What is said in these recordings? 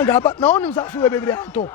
Nanga aba na onim sa fi bebre anto.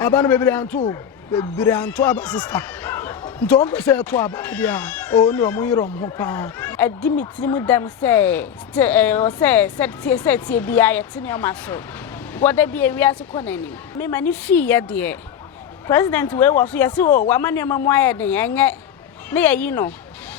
Aba no bebre anto. Bebre anto aba sister. Nto on pese to aba dia. O ni omo yiro mo pa. Adimiti mu dam say said bia yete ne o maso. Goda bi ewia so konani. Me mani fi ye de. President we wo so yesi o wa manu mamu aye den enye ne yayi no.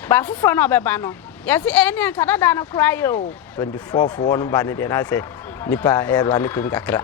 Ba fufro na obeba no. Yesi eni ankada da no cry o. 24 won ba ne de na say nipa ero ani kum kakra.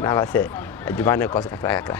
Na ba say aduma ne kos kakra.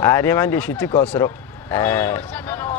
Ari man de shuti kosro.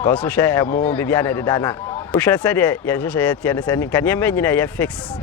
Koso she emu bibia na de da na. O hwe se de ye hwehwe ye tie ne se ni kan ye ma nyina ye fix.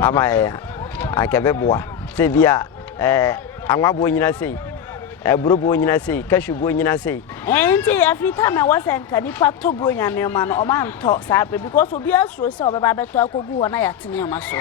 Ama ye akebeboa. Se bia anwabo nyina sei. Ebrobo nyina sei, kashubo nyina sei. Enti afita me wasen kanipa to bro nyane ma no o ma nto sabe because obi asuro se obeba beto akogu ho na yatene ma so.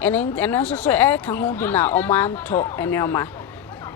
Enen so so ka ho bi na o ma nto enema.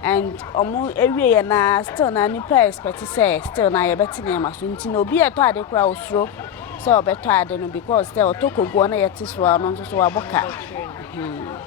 And omo ewie ye na still na nipa expect say still na ye betene ma so nti na obi eto ade kura osuro se obeto ade no because still otokogu na yete so no so waboka.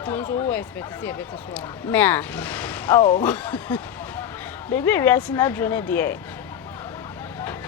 Tonzo wo expect say beto so. Me oh. Baby we are seeing a drone there.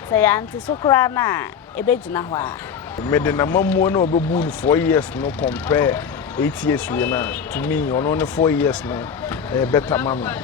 Say auntie sokra na ebegina ho a. Me de na mamu na obebu no 4 years no compare 8 years we na to me ono no 4 years no better mama.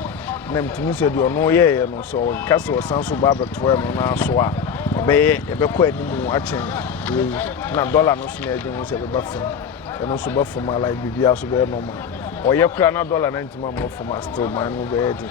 Na mtumi se de ono ye no so kase o sanso ba beto no na so a ebekọ animu achen na dollar no so na eje ho se be bafam. Eno so bafam like bibia so be normal. Oye kra na dollar 90 mo from still man no be eje.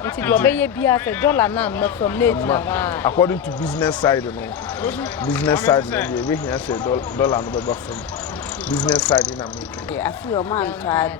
Nti do be ye bia say dollar na no from net na ha. According to business side no. Business side no we hear say dollar no be bafam. Business side in America. I feel man tired.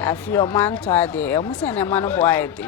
I feel man tired. I say na man boy dey.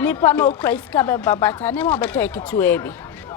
Nipa no Christ ka be babata ne mo beto ekitu ebi.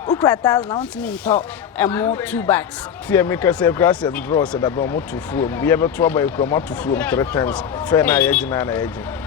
Ukratas na want me nto emo 2 bags. See America say grass and draw say that be mo to fuom. Be beto aba ekro mo to fuom 3 times. Fair na ye gina na ye gina.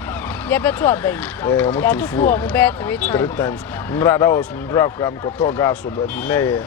Ye beto abai. Mo to fuom be 3 times. Nra that was ndra kwa am ko to gas so be na ye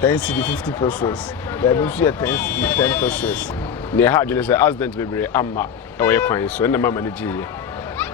10 cedi 50 pesos. There be so 10 cedi 10 pesos. Ne ha adwene say accident bebre amma e wo ye kwan so na mama ne giye.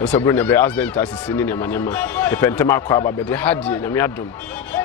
So bro ne be accident asisi ni manema. E pentema kwa ba be de hadie na me adom.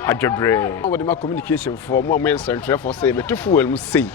Adwebre. Wo de ma communication for mo am central for say beto fuel mu sei.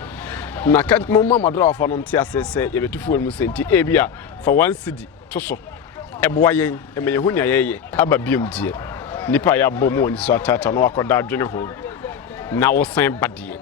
Na ka mo mama dra for no ntia say ye beto fuel mu sei nti e bia for 1 cedi to so. Eboa yen e me yehu nya ye aba biom die. Nipa ya bom woni so atata no akoda adwene ho. Na wo san badie.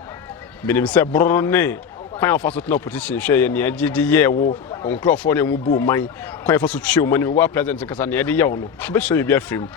Benim say bro ne kwan fa so tena opposition hwe ye ne agidi ye wo onkrofo ne mu bu man kwan fa so twe mo ne wa president kasa ne ye de ye wo no be so ye bia film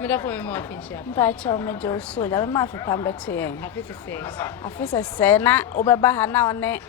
Me da for me ma finshia. Mpa cha me jo so da me ma fi pambeto yen. Afisa Say na obeba ha na one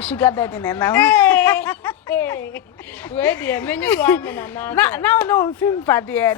sugar daddy na na. Hey. We dey menyu do amena na. Na no film pa there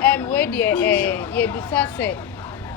Amen. We dey ye bisa say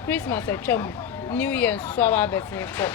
Christmas atwam New Year so aba betin for.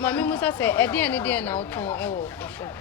Mami Musa say e dey na oton e wo.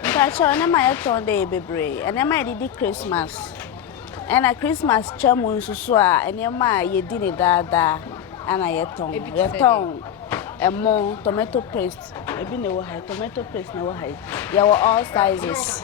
Mpa cha na ma yeton dey bebre. Ene ma di Christmas. Ena Christmas chamu nsusu a ene ma ye di ne dada ana yeton emo tomato paste ebi ne wo high tomato paste ne wo high ya wo all sizes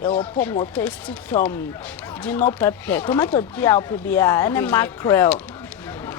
ya wo pomo tasty tom dino pepper tomato bia opebia ene mackerel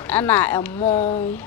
ana emo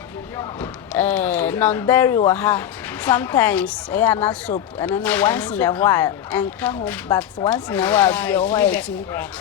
non dairy wo ha sometimes na soap and then once in a while and come home but once in a while be a while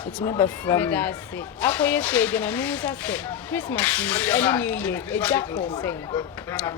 it's me be from that's it akoye say de na me say Christmas and New Year e jacko say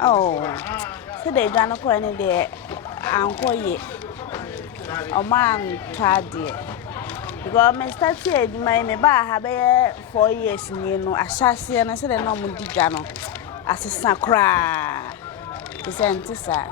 oh so they gonna ko any there ankoye o man tade because me start here me ba ha be 4 years ni no asase na say na mo diga no asesa kra isenti sa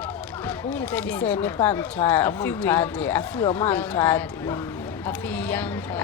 say ne pantwa amuntade afi o mantade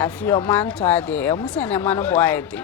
afi o mantade o musa ne manu boyede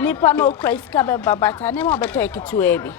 nipa no Christ ka be babata ne mo beto ekitu ebi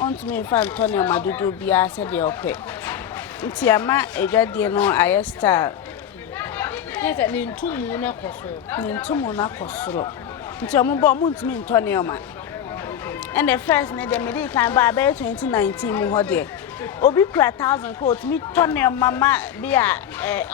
ontumi fa ntone madudu bia se de ope nti ama edwade no ayesta yes ni ntumu na kosoro nti omo bo mo ntumi ntone o ma And the first ne the medi kan ba 2019 mu ho de obi kura 1000 coat mi tone mama bi a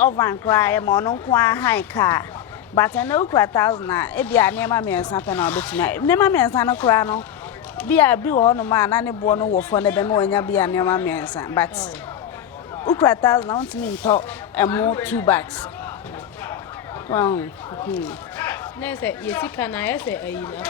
ovan cry ma ono kwa high car but no kura 1000 na e bi a nema me ensa pe na obetumi nema me ensa no kura no bi a bi wo no ma na ne bo no wo fo na be me wanya bi a nema me ensa but ukura 1000 na want me nto emo 2 bags wow na say yesika na yese ayi na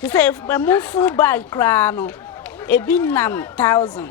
he say emo full bag kura no ebi nam 1000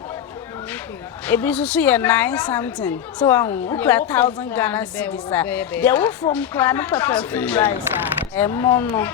ebi so ye 9 something so ukura 1000 Ghana cedis they wo from kura no pepper full rice emo no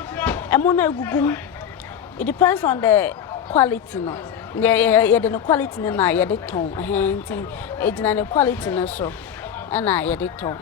egugum. It depends on the quality no yeah the quality na yeah the tone henting ejina the quality no so na yeah the tone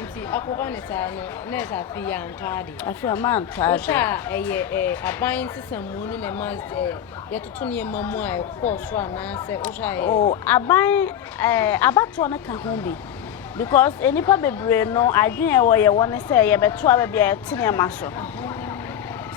nti akoba ne sa no na sa fi ya ntade afi ama ntade osha aban sisamu no na ma yetoto ne mamu a ekọ so ana se osha oh aban abato na ka ho bi because enipa bebre no adwen e wo ye won se ye beto aba bia tine ma so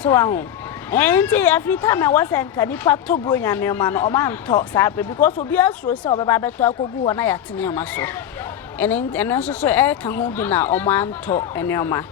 ahụ enti afita me wase nka nipa tobro nyane ma no o ma nto saa because obi asuro se obeba beto akogu ho na yatene ma so enen so e ka ho bi na o ma nto enema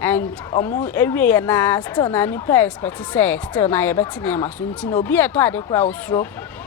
and omu ewie ye na still na nipa expect say still na ye betene ma so nti na obi eto ade kra osuro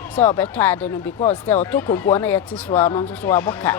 se obeto ade no because still otokogu na yete so no so waboka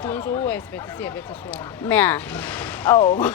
tunzo wo expect say ye beto so me oh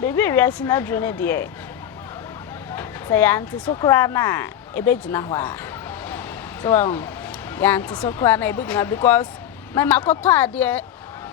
baby we are seen adru ne de say anti sokra na ebegina ho a so ya anti sokra na ebegina because my makoto ade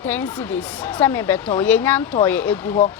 10 cedis say me beton ye nyanto ye egu ho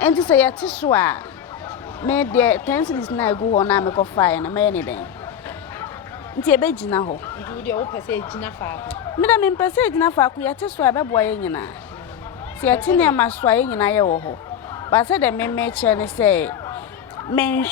enti say ya tiso a me de 10 cedis na egu ho na me ko fire na me ne den enti ebegina ho ndu de wo pese egina fa ko me da me pese egina fa ko ya tiso a bebo ye nyina se ya tine ma so ye nyina ye wo ho. But said the me chair say men me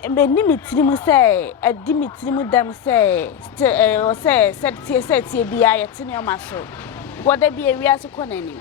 nimitrim say a dimitrim them say still say said be I tini ma so what there be a riasu konani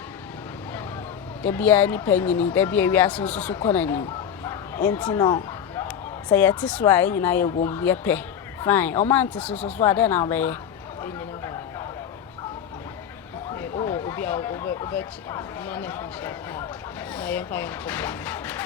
there be any penny there be a riasu so konani entino say it is why you na ye wom ye pe fine o man ti so then na be obi manage na ye fa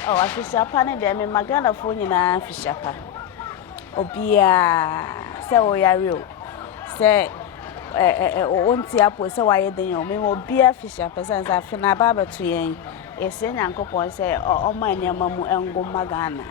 oh afishapa ne de me magana fo nyina afishapa obia se wo yare o se onti apo se wa ye den o me obia afishapa se nsa afi na baba to yen ese nyankopon se o ma niam mu engo magana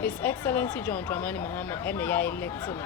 His Excellency John Dramani Mahama ya elected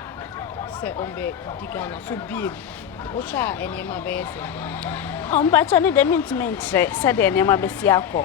se ombe digana so bie Ocha enema bese. Ombacho ni de mintment said the enema besi akọ.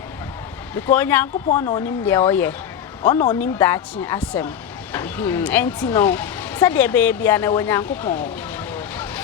Because Nyankopon na onim de oye. Ona onim daachi asem. Enti no said the baby na Nyankopon.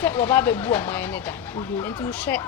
Se oba bebu oman ne da. Enti wo hwe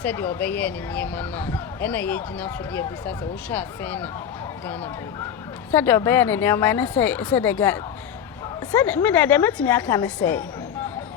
said the obeye ne niema na. Na ye gina so de abisa se wo hwe asen na Ghana be. Said the obeye ne niema na say said the said me that they metumi aka ne say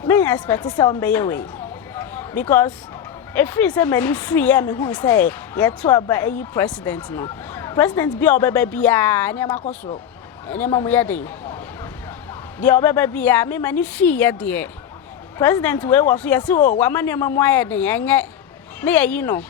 me expect say on be way because if free say many free me who say ye to aba ayi president be obeba bia na makoso ene mamu ye dey de obeba bia me many free ye dey president we wo so ye se o wa manu mamu aye dey enye na ye yi no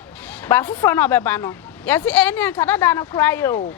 ba fufro na obeba no ye se ene ankadada no cry o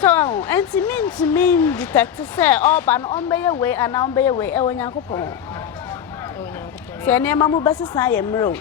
so enti mean detect say oba no ombeye we ana ombeye we e Nyankopon se ne mamu besesa ye mro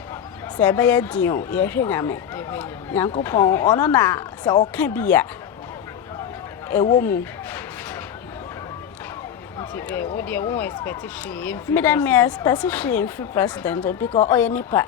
se be ye din ye hwe nyame Nyankopon ono na se oka bia e wo mu nti wo de won expectation me da me expectation free president because oye nipa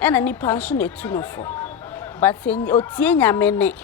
ena nipa nso na tu no fo but otie nyame ne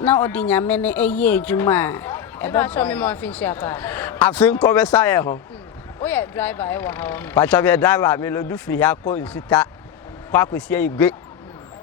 na odi nyame ne eye adwuma e ba so me mo afinchi ata afin ko be sa ye ho o ye driver e wa ha o pa cha be driver me lo du free ha ko nsuta kwa kwesi igwe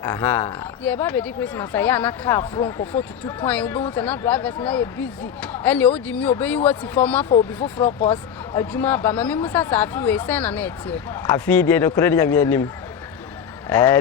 aha ye ba be di Christmas ya na car front ko for tutu kwan obo hu se na drivers na ye busy ene o di mi obeyi wati former for obi foforo course adwuma ba ma me musa sa afi we sen na na etie afi de no kore de nyame anim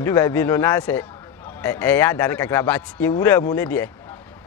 du ba bi no na se ya da ne kakra but ye wura mu ne de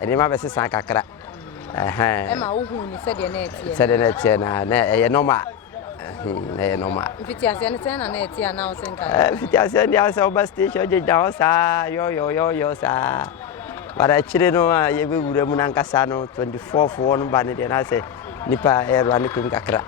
ene ma be sesan kakra e ma wo hu ni se de na etie na ye normal na normal fiti ase ne sen na etie na o sen ka fiti ase ndi ase oba station je da sa yo sa bara chire no ye be wura mu na nkasa no 24 no ba ne de na se nipa ero ane kum kakra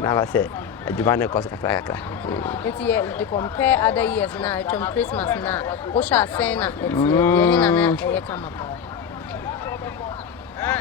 na ba se adwuma cost kakra it's ye to compare other years now from Christmas now wo sha sen na etie ye na ye kama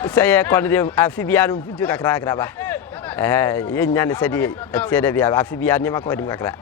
say ye kon afi bia no mfutu kakra ba ye nya ne se de etie de bia afi bia ne makwa dim kakra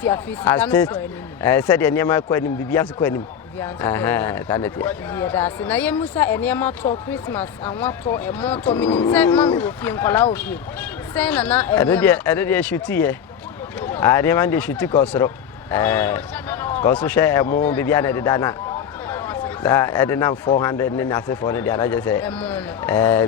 ti afi sika no ko ani se de ne makwa dim bibia so kwa nim tanete ye da se na ye musa ene ma to Christmas anwa to e mo to minim se ma me wo fie nkola wo fie se na ene de shoot ye ne man de shoot ko soro ko so she e mo bibia na de dana da edina 400 ne na se 400 dia na je se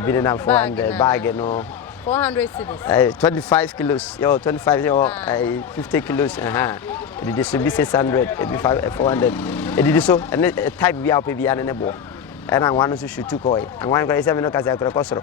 bi na 400 bag no 400 cedis 25 kilos yo 25 yo 50 kilos it is to be 600 it be 400 it is so and type bi out bi an ne bo and I want to shoot to koi and one go 7 no ka se kosoro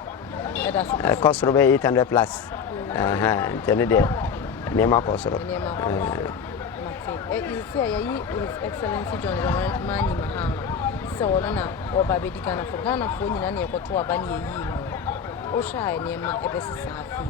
kosoro be 800 plus ntene de ne ma kosoro you say His Excellency John Dramani Mahama so na oba be dikana for Ghana for nyina na ekoto aba na yi no o sha enema ebesisa afi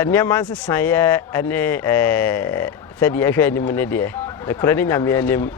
enema nsesan ye ene said ye hwe anim ne de the kore ni nyame anim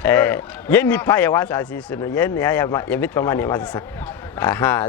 ye nipa ye wasasi so no ye ne ya bitoma ne masesa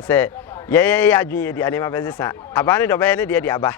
say ye adwun ye di anema besesa aba ne do be ne de aba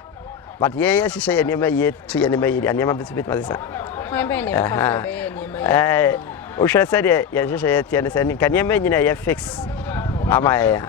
but ye hihye ye nema ye to ye nema ye di anema besesa kwan be ne pa be ye nema o hwe said ye hihye ye tie ne se ni kan nema nyina ye fix ama ye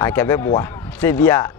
akabe boa se bia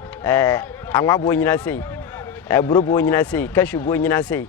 anwa bo nyina sei burobo nyina sei kashu bo nyina sei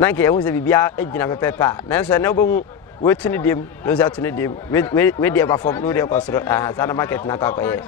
nanke ye hu se bibia agina pepepa nanso na obohu wetu ne dem no za tu ne dem we de perform no de kosoro sana market na ka koye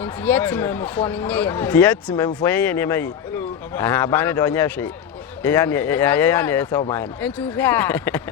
nti yetimamfo no nye ye nti yetimamfo ye ne ma yi abane de onye hwe ya ne so man nti hwe a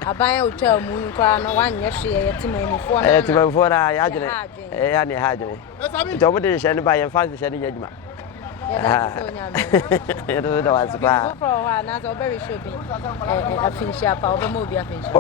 aban o twa mu nkwa no wanye hwe yetimamfo na ya jere ya ne ha jere nti obo de hwe ne ba ye fa hwe ne yadwuma yeah, that's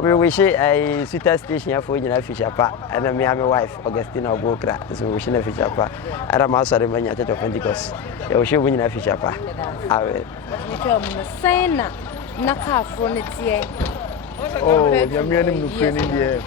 we wish a sweeter station for you, Fisher Pa, and me and my wife, Augustina Bokra, so we should have Fisher Pa. I am also a man at Pentecost. You should win a Fisher Pa. I will say, Naka from it here. Oh, you're meaning to clean in the air.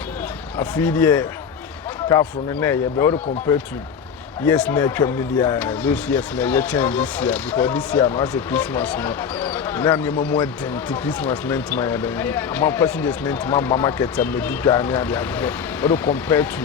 I feed the car from the neck, you're better compared to. Yes, na media those years na ye change this year because this year no as a Christmas no na me more than Christmas meant my am passengers meant my market and me diga na dey what compared to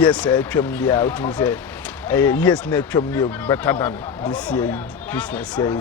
years media what me say yes na media better than this year Christmas year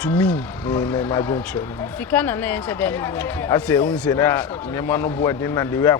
to me my adventure sikana na ense dem I say unse na me no board na the way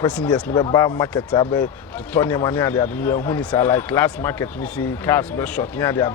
passengers no be market abe to turn your money and they are who is like last market me see cars be short near they are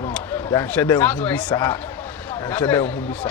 yan shede who be sa yan shede who be sa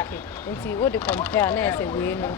okay nti wo de compare na say we no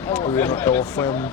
e fam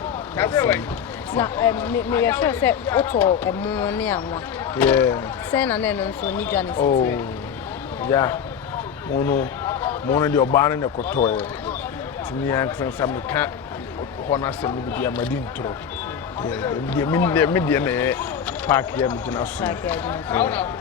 na me ya sure say auto emo ne anwa yeah say na no nso ni dwane oh yeah mono de oba ne kotoye timi an san me ka hona se me bi amadi ntro yeah me de na park here me dina so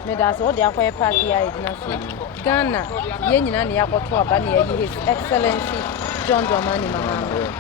me da so de akoye park here dina so Ghana ye nyina ne yakoto aba na ye His Excellency John Dramani Mahama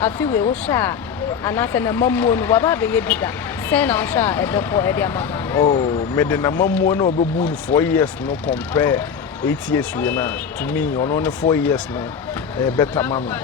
afi we wo sha anase na mamuo no baba be ye bida say na wo sha edoko e de amaka oh me de na mamuo na obebu no 4 years no compare 8 years we na to me ono ne 4 years no better mama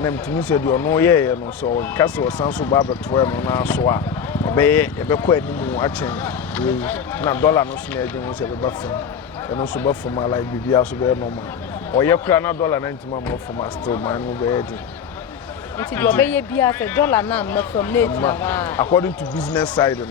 nem to me say do ono ye no so kase o sanso ba beto no na so a be ko animu achen we na dollar no so na agye ho say be bafam no so bafam like bibia so be normal o ye kra na dollar 90 ma mo from still man mo be agye nti do be ye bia say dollar na ma from na tina according to business side no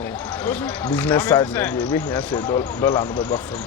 business side no we here say dollar no be bafam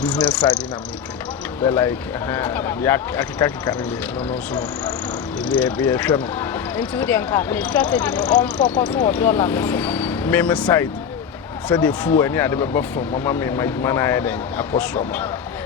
business side in America But like, akeka no so. Be a shame. Into the strategy on focus on dollar. Me side. Said the fool any other from Mama me my man I had a cost from.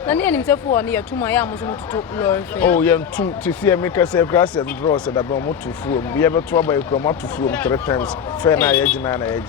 Nani himself for near to my arms to Lord. Oh, young to see a maker say grass and draw said about to fool. Be able to buy come to fool 3 times. Fair na edge and edge.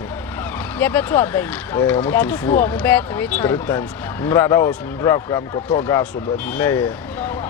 Yeah, better obey. Yeah, to fool 3 times. Nrada was Ndrakram Koto gas over the mayor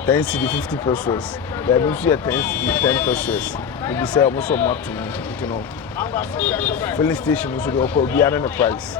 10 cedi 50 pesos. There will see a 10 cedi 10 pesos. We be say almost so much you know. Filling station was go be an price.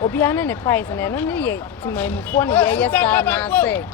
Obiana the price and only to my phone yes I say.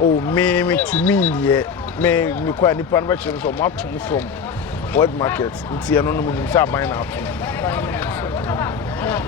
Oh me to me yeah me quite the panvation from what from world market. It's no no start buying out.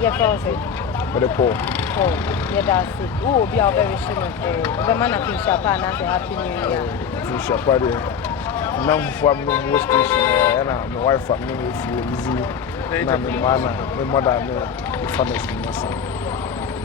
Yeah, process. For the poor. Yeah, that's it. Oh, be our very sure. The man of Japan and the Happy New Year. Japan. Now for no station and my wife family if you easy. Na me mana me mother me finance me masa.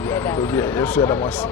Yeah, you said that must.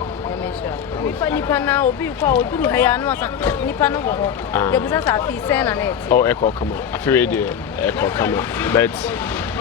Nipa na obi kwa oduru ha ya no asa nipa no go ho. You busa sa fi sen na net. Oh, echo come on. I feel ready echo come on. But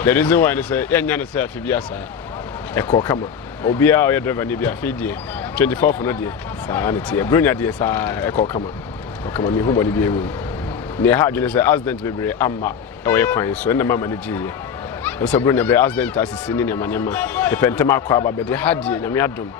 the reason why I say enya na say afi bia sa echo come on. Obi a o driver ni bia afi die 24 for no die. Sa na tie. Bronya die sa echo come on. Come on me hu boni bia ewu. Ne ha adwene say accident bebre amma e wo ye kwan so na mama ni giye. So bronya be accident asisi ni manema. E pentema akwa aba be de ha die nyame adom.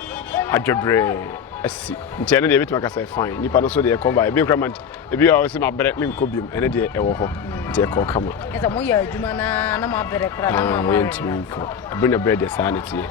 Adwebre asi ntia ne de betima ka say fine nipa no so de cover e be kramant e bi o se ma bere me nkobium ene de e wo ho ntia ko kama eza mo ya adwuma na ma bere kra na ma yentimi nko bronya be de sa ne tie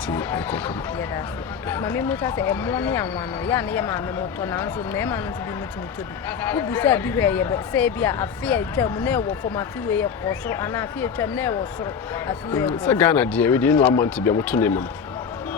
ti e ko kama ya da mami muta se e mo ne anwa no ya ne ye ma me moto na nso me ma no so bi mutimi to bi ubusa bi hwe ye be se bia afi atwam na e wo fo ma fi we ye ko so ana afi atwam na e wo soro afi we se Ghana de we de no amount bia moto ne mam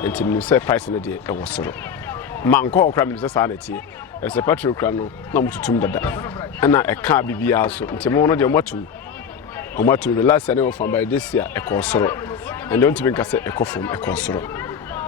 enti me say price no de e wo soro manko okra me say sa na tie e se petrol kra no na mututum dada na e ka bibia so enti mo no de omatu the last year from by this year e ko soro and don't think say e ko from e ko soro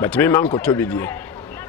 but me manko to bi die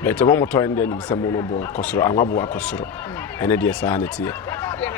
but mo moto ende ni se mo no bo ko soro anwabo akosoro ene de sa na tie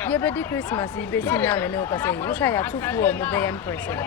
ye be di Christmas e be si na me no ka say wo sha ya tufu o mo be impressive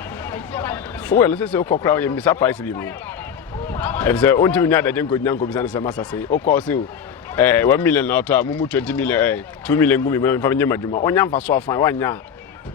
fuel say o kokra ye mi surprise bi mo if say on timi nya da jenko nyanko bisa na say masa say o ko say 1 million na auto mumu 20 million 2 million gumi me fa nyama djuma onya mfa so afan wanya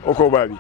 o ko ba bi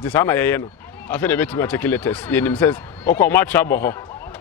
di sana ye no afi na betimi check latest ye nim says o ko ma trouble ho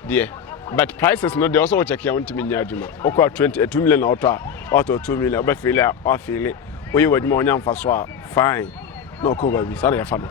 de but prices no they also check ya on timi nya djuma o ko 2 million na auto 2 million o be feel o feel o ye wadjuma onya mfa so fine no ko ba bi sana ya fa no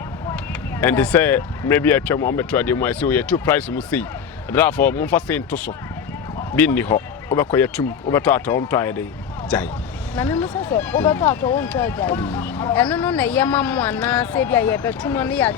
and they say maybe a twem on beto ade mo say o ye two price mu see therefore mo fa say to so bi ni ho obekoye tum obeto atonto ayede jai na me mo so obeto atonto jai eno no na yema mo ana se bia ye betum no ya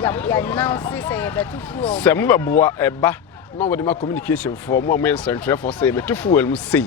now se ye betu fuel se mo beboa eba na wo de ma communication for mo am central for say betu fuel mu sei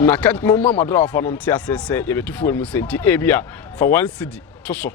na ka mo mama dra for no ntia se ye betu fuel mu sei nti e bia for 1 cedi to so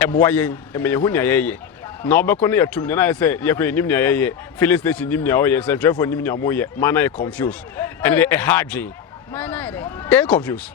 eboa yen e me ye hu nya ye na obeko na yatum na ye say ye kwe nim nya ye filling station nim nya o ye central for nim nya mo ye mana ye confused and they hardly mana ye confused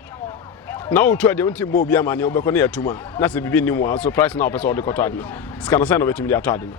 na o to ade unti mo obi amane obeko na yatum na se bibi nim wa so price na o pese o de koto ade no scan na betumi de ato ade no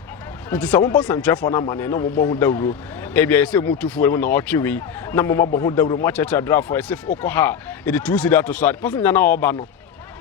nti se mo bo central for na mane na mo bo hu dawuro e bia ye say mo tufu na o twe na mo bo hu dawuro mo cheche draft for se okọ ha e de 2 cedi ato so ade person nya na o ba no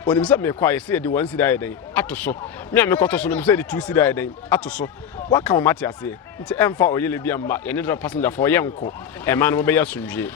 onim se me kwa ye say de 1 cedi ayeden ato so me am koto so me say de 2 cedi ayeden ato so wa ka mama te ase nti emfa oyele bia mma ye ne dra passenger for ye nko e ma no be ya sunje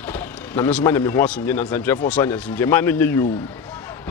na me so ma nya me ho asunje na santre for so nya sunje ma no nya yo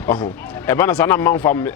oho e ba na sa na manfa me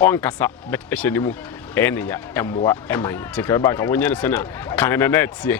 on kasa bet e hyenimu e ne ya emwa e man te ka ba ka wonya ne se na kan na na tie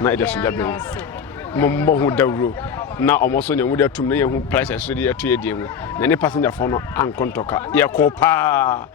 na e de sunja be mo hu dawuro na omoso nya wudi atum na ye hu price so de ya to ye die mu na ne passenger for no ankontoka ye ko pa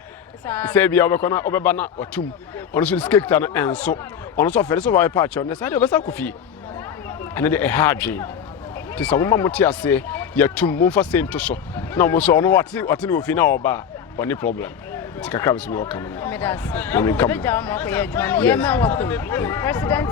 se bia obeko na obeba na watum ono so skekta no enso ono so fere so wa patch on say de obesa kofi ene de e hardwin ti so mama muti ase ya tum mo fa sento so na mo so ono wate ne ofi na oba oni problem Tikakra so work am. Medas. I mean come. President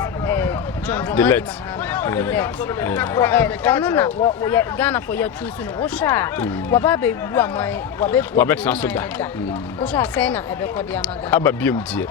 John Dramani Mahama. Ghana for your choose no wo sha wababe bu aman wabetena so da. Wo sha say na ebekodi amaga. Aba biom die.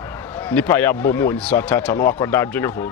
Nipa ya bɔ mu oni so atata no wakoda adwene ho.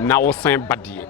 Na wo san badie.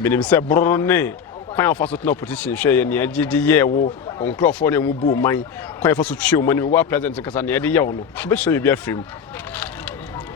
Menim se bro ne kwan afa so tena opposition hwe ye ne agidi ye wo onkrofo ne mu bu man kwan afa so twe wo mani wa president nkasa ne ye de ye wo no be so bi afrim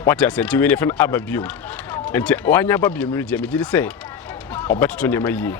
what you sent we ne fen aba biom enti wanya aba biom no je me gidi se obetoto ne ma yie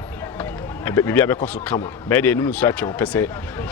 bibia be koso kama be de enum so atwe pese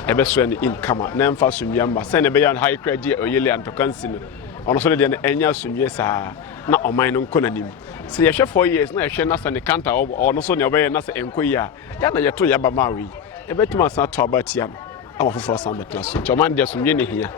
ebe so ne in kama na mfa so nwiamba se ne be ya high credit oyele antokansi no ono so de ne enya so nwie saa na oman no nkonanim se ye hwe 4 years na ye hwe na sa ne kanta ono so ne obeye na sa enkoyi a ya na ye to ya ba mawi ebetuma sa to abatia no ama foforo san betla so choman de so nwie ne hia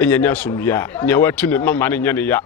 enya nya so nwie a ne watu ne mama ne nya ne ya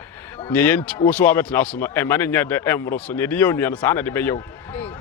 ne ye wo so abetna so no e ma ne nya de emro so ne de ye onua no sa na de be ye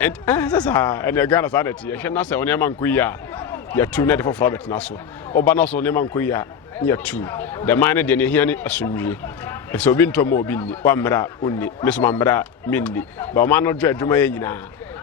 and sasa ene Ghana sa na ti ye hwe na sa one ma nkoyi a ya tu na de foforo betna so oba na so ne ma nkoyi a ya tu the man de ne hia ne asonwie so bi ntomo obi ni wa mra onni meso ma mra minni ba ma no dwa adwuma ye nyina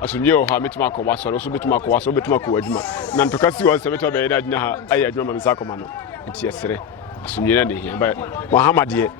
asonwie o ha metima akwa so so betima akwa so betima akwa adwuma na ntoka si wo se beto be da gyina ha ayi adwuma ma misa akoma no nti esere asonwie na ne hia ba Mahama de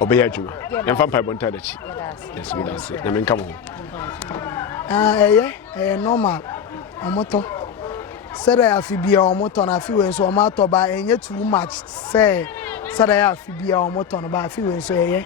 obeya adwuma emfa mpa bonta da chi yes me dance na me nka mo normal omoto sere afibia omoto na afi we so omato ba enye too much say sere afibia omoto no ba afi we so eye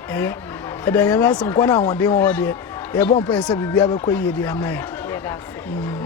eden me so nkwana ahode ho de ye bon pa se bibia be koyie de amaye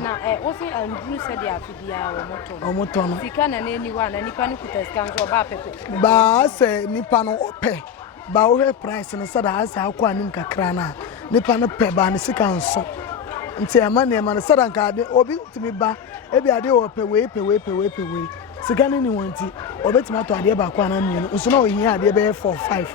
na o se andru se de afibia omoto no sika na eni wa na nipa ni kuta sika nso ba pepe ba se nipa no ope ba o he price no se da asa akwa ni nkakra na nipa no pe ba ni sika nso nti ama na ema no se da nka de obi timi ba ebi ade o pe we sika ni wanti obetima to ade ba kwa na mienu nso na ohia ade be 4 5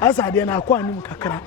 asa ade na akwa ni kakra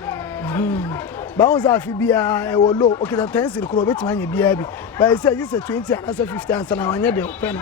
ba on za fi bia e wo low okay that 10 sir kro obetima anya bia bi ba e say you say 20 and asa 50 and na wanya de open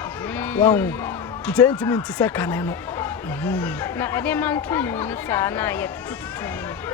wow nti mi nti se kan no na ade man tu no sa na ye tututu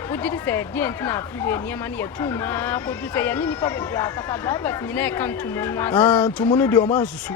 wo jidi se die nti na afiwe ni ma na ye tu ma ko du se ye ni nipa be bia kasa driver nyina e kan tu mu nwa tu mu ni de o man susu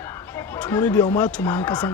tu mu ni de o ma tu man kasa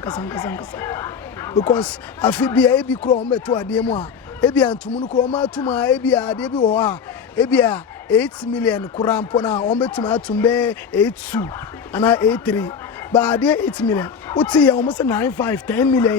because afibia e bi kro o meto ade mu a e bi antumu kro o ma tu ma e bi ade bi wo a e bi a 8 million kurampo na o metu ma tumbe 82 ana 83 ba ade 8 million uti ya almost 95 10 million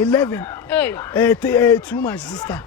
11 too much sister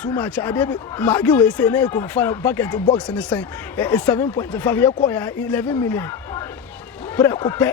too much ade bi magi we say na ko fa bucket box ni say 7.5 ye ko ya 11 million pre ko pe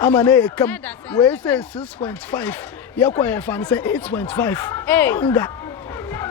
ama na kam we say 6.5 ye ko ya fa say 8.5 nga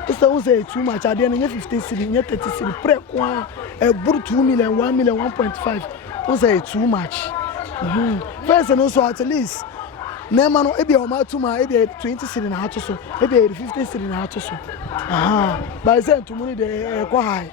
esa wo say too much ade na 50 cedi nye 30 cedi pre ko e buru 2 million 1 million 1.5 wo say too much first no so at least nema no ebi o ma tuma ebi 20 cedi na hato so ebi 50 cedi na hato so by say tumuni de ko high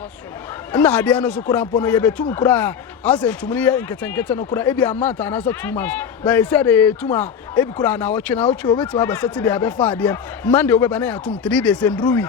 na ade no so kura mpo no ye betum kura ase tumuni ye nkete no kura ebi amount na so 2 months by say de tuma ebi kura na wo twe obetima ba Saturday abe fa ade Monday obeba na ya tum 3 days and week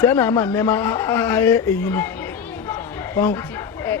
tena ama nema eyi no wow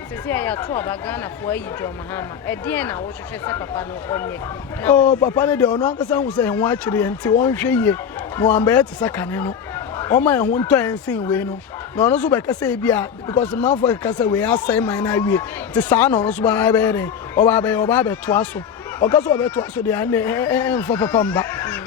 sisi ya to Ghana for yi jo Mahama e na wo hwehwe se papa no onye papa ne de ono ankasa hu se ho akire enti won hwe ye no amba ye tesa kane no o ma ho nto ensin we no na ono so be kasa e bia because man for kasa we asai man na wie ti sa na ono so ba be re o ba be to aso o kasa o be to aso de an emfa papa mba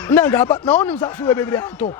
na ga ba na onim sa fi we bebre anto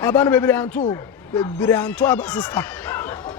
aba no bebre anto aba sister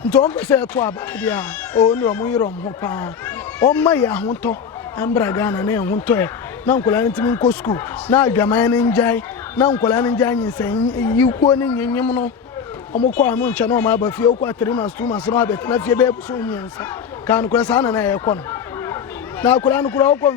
ntom pese to aba dia o ni omo yiro mo pa o ma ya honto ambra Ghana na honto e na nkola ntimi nko school na adwaman ne njai na nkola ne njai nsen yikuo ne nyenyem no omo kwa no nche na o ma aba fie okwa 3 months 2 months no abet na fie be buso nyensa kan nkola sa na ye ko no na nkola no kura okwa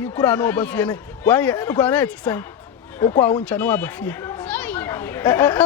yikura na oba fie ne wan ye nkola na etisen okwa wo nche na aba fie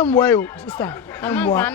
emwayo sister emwa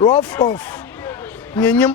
rough nyenyem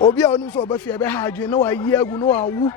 obi a onu so oba fie be ha adwe na wa yi agu na wa wu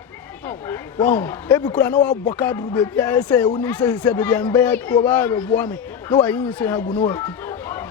Wow, ebi kura na wa boka duru baby I say unim say baby am be do ba be bo me no wa yin say ha gu no wa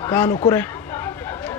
ka no kure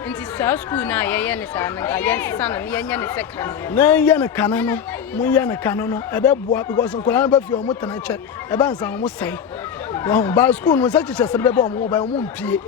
nti school na ye ne sa na ga ye nsa na ye nya ne second na ye ne kan no mun ye ne kan no e be boa because nkura na ba fi o mo tana che e ba nsan mo sai wow ba school no sa chiche se be bo mo ba mo mpie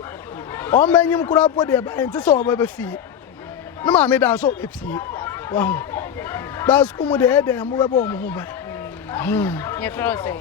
o ma nyim kura po de ba nti so o ba fi no ma me da so e pie wow ba school mo de e de mo be bo mo ho ba ye frose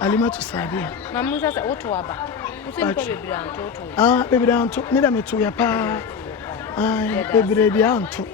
Alimatu Sadia. Mamuza sa oto aba. Usin ko bebiranto oto. Bebiranto. Me da metu ya pa. Bebiranto.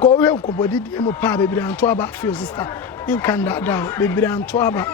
Go we nkobodi di mo pa bebiranto aba fio sister. In kanda da bebiranto aba.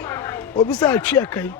Obi sa atwi akai.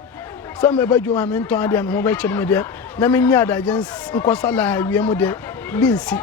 So me badwo ma me nton ade am ho be kire me de. Na me nya da gens nkosala wie mo de binsi.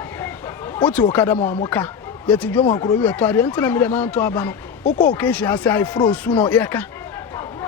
Oti okada ma omoka. Yeti dwo ma kro wi eto ade ntina me de ma nton aba no. Uko okeshi ase ai fro su no yeka.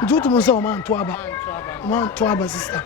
Ntutu mo se o man to aba sister.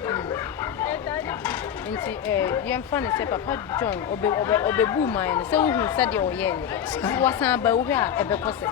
Nti yemfa ne se papa John obebu man ne se hu se de oye wasan ba wo a ebekose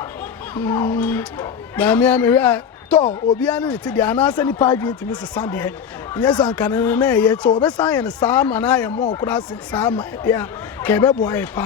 ba me hwa to obi anu ne ti de anase ni pa adwin ti me sesa de nye sanka ne na eye so obesan ye ne saa ma na ye mo okura se saa ma de a ka ebe bo aye pa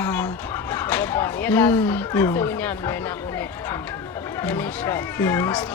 ye da se unya mre na one yes.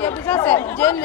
Yeah, because Jenny,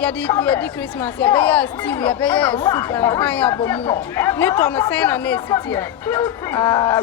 yeah, Christmas, yeah, stew, yeah, soup, and fire bomu. Net on the same and a city.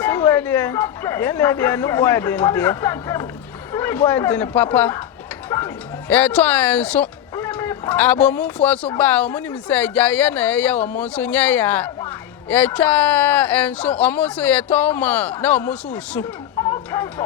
So where there, yeah, no boy in there. Boy in the papa. Yeah, try and so I will move for so bad. Money say, Jayana, yeah, or Monsonia. Yeah, try and so almost a toma, no, Mosu.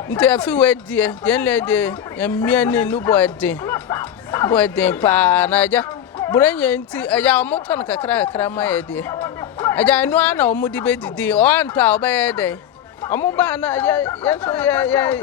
Nti afi we die yen lady emia ni nu boy den pa na ja buranye nti aja omoto no kakra ma ye die aja enu ana omudi bedidi o anto a obaye den omo ba na ye so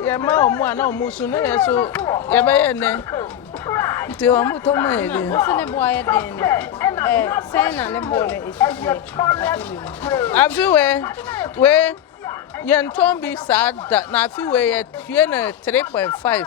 ye ma omo ana omusu na ye so ye ba ye ne nti omoto ma ye die so ne boy den say na ne boy le afi we yen tombi sad na fi we ye tue na 3.5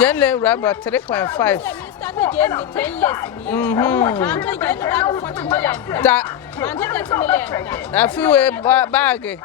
yen le rubber 3.5 started getting 10 years I'm getting back 40 million that 30 million na fi we bag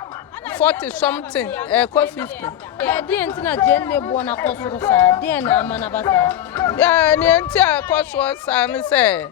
40 something ko 50 yeah di entina jen le bo na kosoro sa di na amana basa yeah ni enti akosoro sa ni say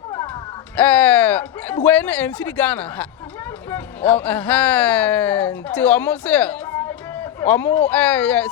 we na emfiri Ghana ha ti omo se omo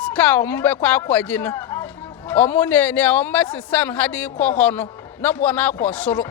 ska omo be kwa akwaje no omo ne omo sesan hade ko ho no na bo na akosoro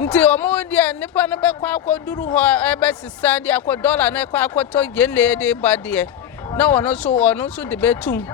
nti omo dia nipa no be kwa akoduru ho ebe sesan dia ko dollar na kwa akoto gele de bade na wono so de betum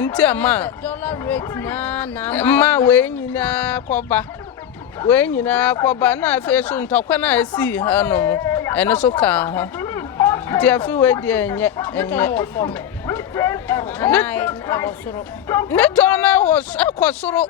nti ama dollar rate na ma we nyina koba we nyina akoba na afi so ntokwa na asi hanom ene so kan ho ti afi we di enye ne to na wo akosoro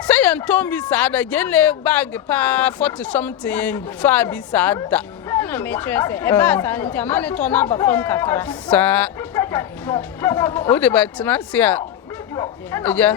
say entombi sada gele bag pa 40 something fa bi sada na me chere e ba sa nti ama ne to na ba fam kakara sa o de batina sia eja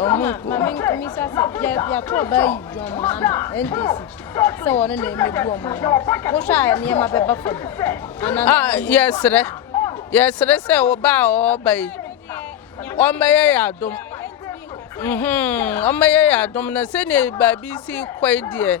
Mama misa ya to ba yi John Mahama NDC se wono na emebu omo wo sha ya ne ma beba fo yes re se wo ba o ba yi o ma ye ya dom o ma ye ya dom na se ne ba bi si kwai de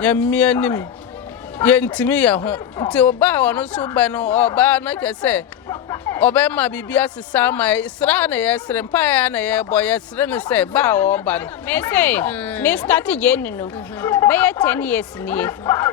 ya mianim ye ntimi ya ho nti o ba wono so ba no o ba na kese obe ma bibia sesa ma isra na ye sre mpa ya na ye boy ye sre ne se ba o ba no me say me start jeni no be ye 10 years ni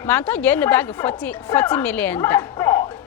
ma to jeni bag 40 million da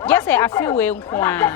just say afi we nko a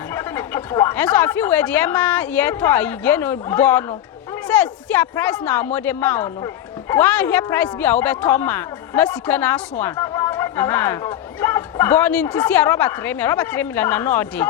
enso afi we de ma ye to ayi jeni bo no say see a price na mode ma no wa hwe price bi a wo be to ma na sika na aso a born into see a Robert 3 million na no dey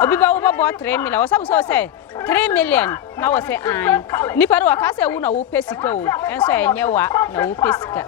obi ba wo bo 3 million wo sabu so say 3 million na wo say an nipa do ka say wo na wo pesika o enso enye wa na wo pesika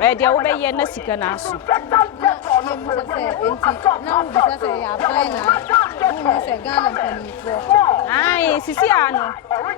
e dia wo be ye na sika na aso na wo bisa say ya buy na wo say Ghana mpanifo Ai sisi ano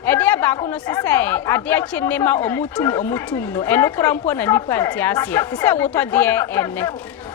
ede ba ko no sese ade achi nema omutum no eno krampo na nipa nti ase sese woto de enne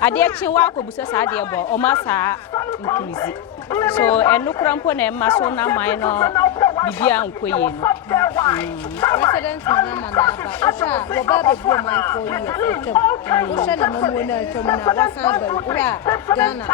ade achi wa akobusa sa ade bo o ma sa increase so eno krampo na emma so na man no bibia nkoye no President Mahama na aba osha wo ba be bo man for you osha na mamu na twam na wasan ba ura Ghana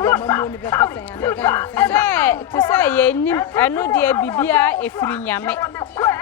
mamu ni be kosan ya na Ghana te say ye nim eno de bibia efiri nyame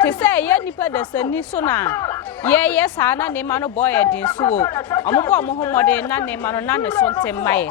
te say ye nipa da sani so na ye sa na ne ma no boy edin so o omobo homode na ne ma no na ne so ntemaye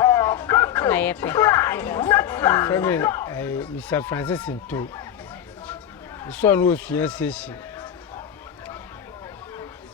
na ye pe Mr. Francis Into so no sua sesi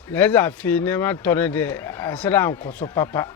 leza fi ne ma tore de asira ankoso papa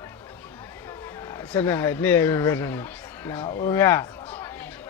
sana ne yewe no na o ya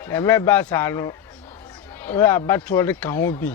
le me ba sa no o ya bato de ka ho bi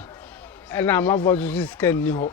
na ma bozu scan ni ho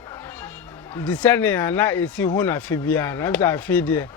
di sane ana esi hu na fi bia na za fi de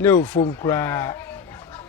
ne ofom kura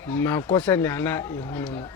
ma ko sane ana ehunu no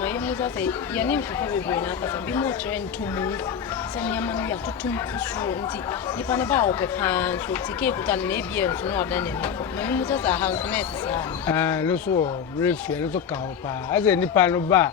my musa say your name for every na kasa bi mo trend to move say me man ya tutum kusuro nti nipa ne ba opepa so tike kuta na ebie nso no odan ne my musa say ha nso na etisa no so refie no so ka ho pa as nipa no ba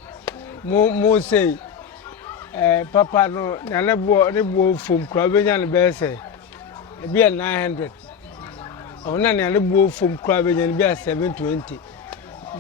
mo say papa no na ne bo fom kura benya ne be say e bi 900 ona ne bo fom kura benya ne bi 720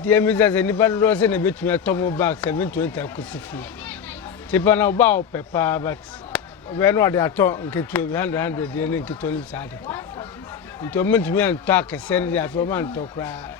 Dear Mrs. Anybody was in a bit me a tomo back 720 akusifi. Tipana ba pepa but when what they are talking to 100 yen in Kitoli side. Into me and talk a send ya for man to cry.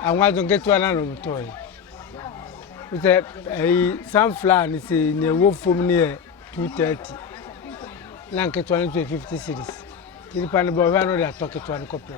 I want to get to another toy. With a sunflower is in a wolf from near 230. Lanka 250 cities. Tipana Bovano they are talking to one couple.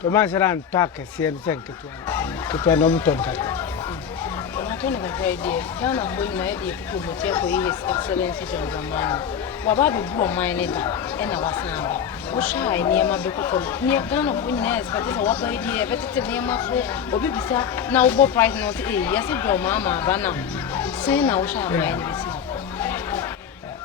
To man saran talk CM Ketwa no mtonka. Tona ba idea. Kana boy na idea ku mo tie ko His Excellency John Dramani. Wa ba be bu o man ne da e na wasan ba. Wo sha ai ne ma be ko ko. Ni Ghana ko nyina expect say wa ba idea be tete ne ma so obi bisa na wo bo price no say eh yes do mama ba na. Say na wo sha mai ne bisi.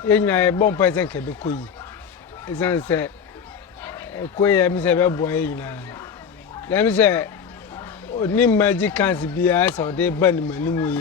Ye nya e bon price nke be ko yi. Ezan say ko ye mi se be bo yi na. Let me say, only magic can't be as or they burn Manu.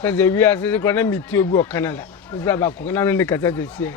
Says the we are saying, going to meet you go Canada. We brought back on the Cathay here.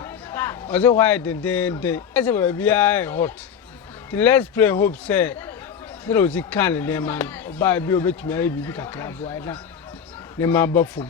Also, why the day as we are hot. Let's pray, hope, say, there was a can in there, man, buy a bill to marry Bibica Club. Why not? The man buffum.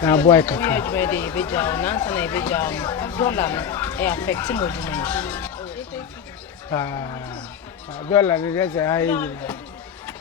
Now, boy, can ready a big job, Nancy, a big job, Roland, affect him with dollar is a high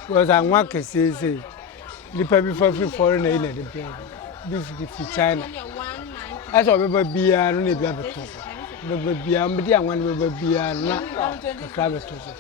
was I want to say the paper for foreign in the beef China. As all be only be able to be a one will be not a private total.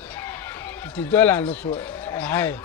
The dollar also high.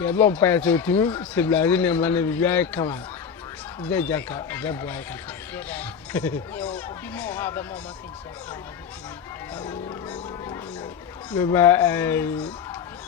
The long price to civilizing and money be very come out. The jacket, the boy.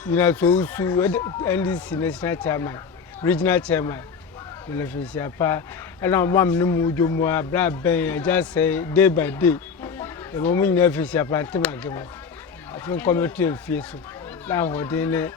You know, so NDC national chairman, regional chairman, and our mom no more, black bay, just say day by day. The moment you have a pantomime, I think committee and fears. Now, what they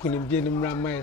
couldn't be in my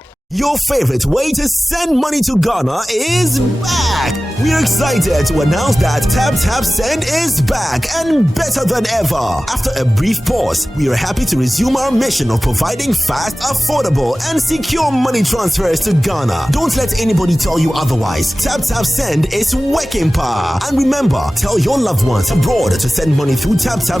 Your favorite way to send money to Ghana is back! We're excited to announce that Taptap Send is back and better than ever. After a brief pause, we are happy to resume our mission of providing fast, affordable, and secure money transfers to Ghana. Don't let anybody tell you otherwise. Taptap Send is working power. And remember, tell your loved ones abroad to send money through Taptap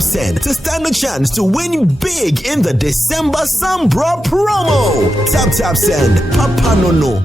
Send to stand a chance to win big in the December Sambra promo. Taptap Send. Papa no.